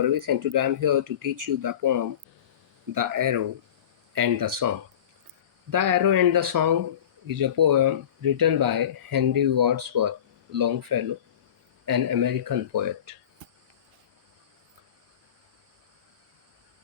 Parvis, and today I'm here to teach you the poem The Arrow and the Song. The Arrow and the Song is a poem written by Henry Wadsworth Longfellow, an American poet.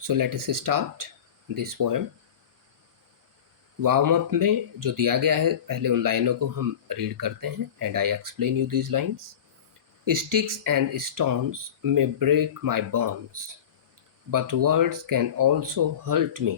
So let us start this poem. Warm up में जो दिया गया है पहले उन लाइनों को हम रीड करते हैं and I explain you these lines. Sticks and stones may break my bones, but words can also hurt me.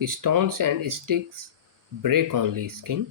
Stones and sticks break only skin,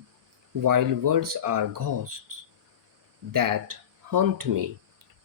while words are ghosts that haunt me.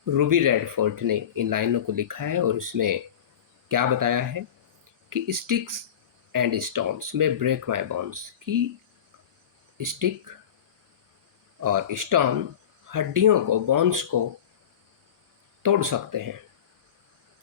Ruby Redford ने इन लाइनों को लिखा है और इसमें क्या बताया है कि स्टिक्स एंड स्टोन्स में ब्रेक माई बोन्स, की स्टिक और स्टोन हड्डियों को, बोन्स को तोड़ सकते हैं.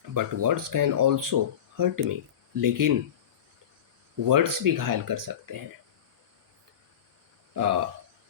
But words can also hurt me, लेकिन वर्ड्स भी घायल कर सकते हैं.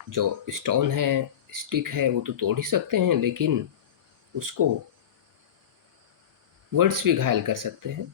जो स्टोन है, स्टिक है, वो तो तोड़ ही सकते हैं, लेकिन उसको वर्ड्स भी घायल कर सकते हैं.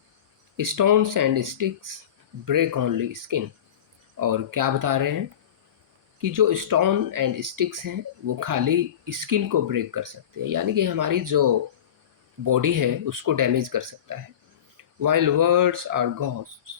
Stones and sticks break only skin. और क्या बता रहे हैं कि जो स्टोन एंड स्टिक्स हैं वो खाली स्किन को ब्रेक कर सकते हैं, यानी कि हमारी जो बॉडी है उसको डैमेज कर सकता है. While words are ghosts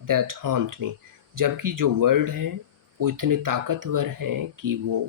that haunt me, जबकि जो वर्ड हैं वो इतने ताकतवर हैं कि वो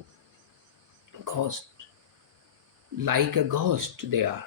ghost, like a ghost they are,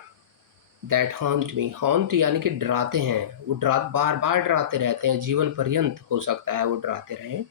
that haunt me. Haunt यानी कि डराते हैं, वो बार बार डराते रहते हैं, जीवन पर्यंत हो सकता है वो डराते रहें.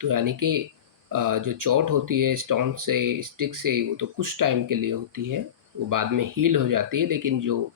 तो यानी कि जो चोट होती है स्टोन से, स्टिक से, वो तो कुछ टाइम के लिए होती है, वो बाद में हील हो जाती है, लेकिन जो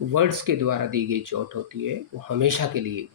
वर्ड्स के द्वारा दी गई चोट होती है वो हमेशा के लिए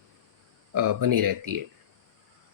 बनी रहती है.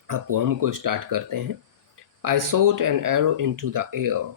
अब पोम को स्टार्ट करते हैं. I shot an arrow into the air,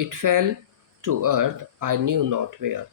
it fell to earth, I knew not where.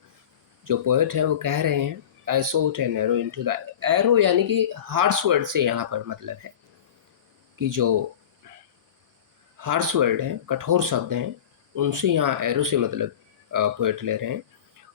जो पोएट है वो कह रहे हैं I shot an arrow into the arrow, यानी कि हार्श वर्ड से यहाँ पर मतलब है कि जो हार्श वर्ड हैं, कठोर शब्द हैं, उनसे यहाँ एरो से मतलब पोएट ले रहे हैं.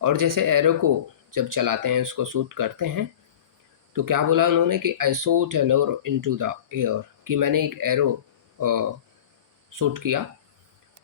और जैसे एरो को जब चलाते हैं, उसको शूट करते हैं, तो क्या बोला उन्होंने कि I shot an arrow into the air, कि मैंने एक एरो शूट किया.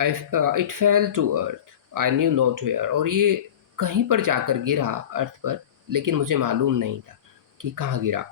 It fell to earth, I knew not where, और ये कहीं पर जाकर गिरा अर्थ पर, लेकिन मुझे मालूम नहीं था कि कहाँ गिरा.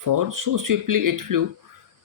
For so swiftly it flu,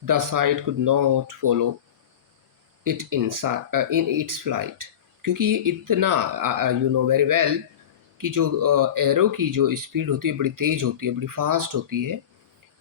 the site could not follow it in its flight. क्योंकि ये इतना यू नो वेरी वेल कि जो एरो की जो स्पीड होती है बड़ी तेज़ होती है, बड़ी फास्ट होती है,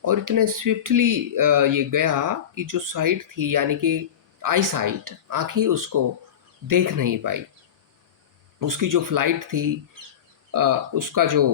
और इतने स्विफ्टली ये गया कि जो साइट थी, यानी कि आई साइट, आँखें उसको देख नहीं पाई. उसकी जो फ्लाइट थी, उसका जो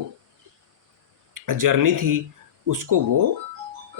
जर्नी थी, उसको वो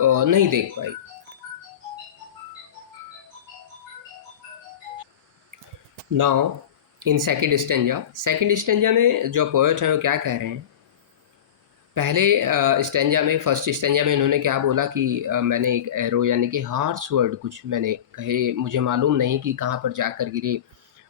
नहीं देख पाई. नाउ इन सेकेंड स्टेंजा में जो पोएट हैं वो क्या कह रहे हैं. पहले स्टेंजा में, फर्स्ट स्टेंजा में इन्होंने क्या बोला कि मैंने एक एरो, यानी कि हार्श वर्ड कुछ मैंने कहे, मुझे मालूम नहीं कि कहाँ पर जाकर गिरे,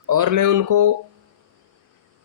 और मैं उनको,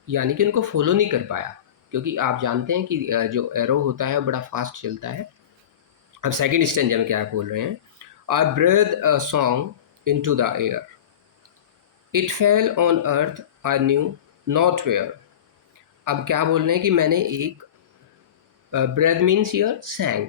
यानी कि उनको फॉलो नहीं कर पाया, क्योंकि आप जानते हैं कि जो एरो होता है बड़ा फास्ट चलता है. अब सेकेंड स्टेंजा में क्या बोल रहे हैं. I breathed a song into the air, it fell on earth, I knew not where. अब क्या बोल रहे हैं कि मैंने एक ब्रेथ मीन्स ईयर सैंग,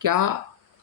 क्या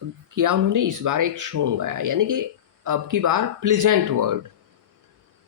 किया उन्होंने, इस बार एक सॉन्ग गाया, यानी कि अब की बार pleasant word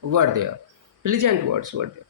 were there, pleasant words were there.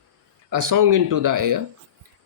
A song into the air,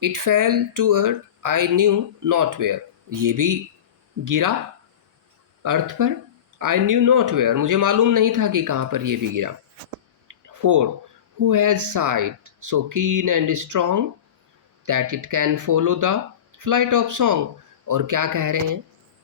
it fell to earth, I knew not where, ये भी गिरा अर्थ पर, आई न्यू नॉट वेयर, मुझे मालूम नहीं था कि कहाँ पर ये भी गिरा. Four, who has site so कीन and strong that it can follow the flight of song. और क्या कह रहे हैं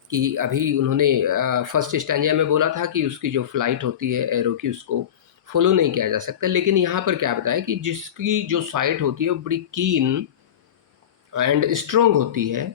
कि अभी उन्होंने फर्स्ट स्टैंजा में बोला था कि उसकी जो फ्लाइट होती है एरो की, उसको फॉलो नहीं किया जा सकता, लेकिन यहाँ पर क्या बताया कि जिसकी जो साइट होती है वो बड़ी कीन एंड स्ट्रॉन्ग होती है,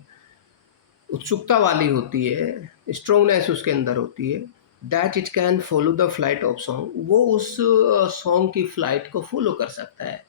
उत्सुकता वाली होती है, स्ट्रॉन्गनेस उसके अंदर होती है, that it can follow the flight of song, वो उस सॉन्ग की फ्लाइट को फॉलो कर सकता है.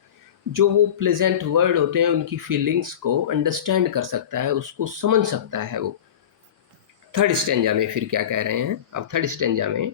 जो वो प्लेजेंट वर्ड होते हैं उनकी फीलिंग्स को अंडरस्टैंड कर सकता है, उसको समझ सकता है वो। थर्ड स्टेंजा में फिर क्या कह रहे हैं, अब थर्ड स्टेंजा में,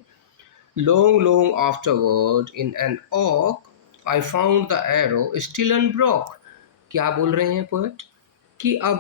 long long afterward in an oak I found the arrow still unbroke. क्या बोल रहे हैं पोएट कि अब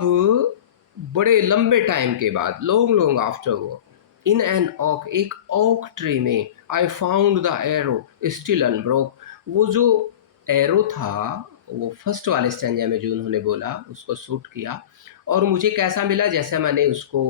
बड़े लंबे टाइम के बाद, long long afterward in an oak, एक ओक ट्री में, I found the arrow still unbroke. वो जो एरो था, वो फर्स्ट वाले स्टैंजा में जो उन्होंने बोला उसको शूट किया, और मुझे कैसा मिला, जैसा मैंने उसको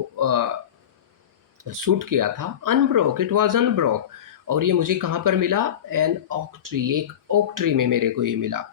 शूट किया था, अनब्रोक, इट वाज अनब्रोक। और ये मुझे कहाँ पर मिला, एन ओक ट्री, एक ओक ट्री में मेरे को ये मिला।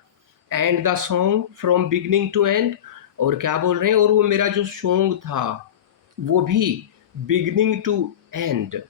And the song from beginning to end, और क्या बोल रहे हैं, और वो मेरा जो सॉन्ग था वो भी beginning to end,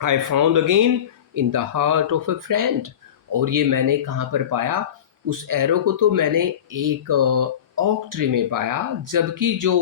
I found again in the heart of a friend. और ये मैंने कहाँ पर पाया, उस एरो को तो मैंने एक ओक ट्री में पाया, जबकि जो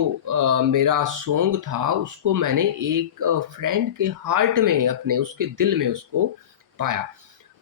मेरा सॉन्ग था उसको मैंने एक फ्रेंड के हार्ट में, अपने उसके दिल में उसको पाया।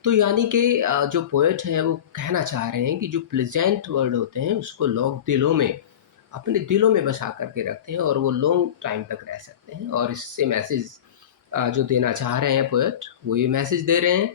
तो यानी कि जो पोएट हैं वो कहना चाह रहे हैं कि जो प्लेजेंट वर्ड होते हैं उसको लोग दिलों में, अपने दिलों में बसा करके रखते हैं और वो लॉन्ग टाइम तक रह सकते हैं। और इससे मैसेज जो देना चाह रहे हैं पोएट, वो ये मैसेज दे रहे हैं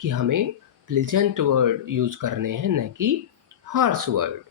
कि हमें प्लेजेंट वर्ड यूज़ करने हैं, न कि हार्श वर्ड।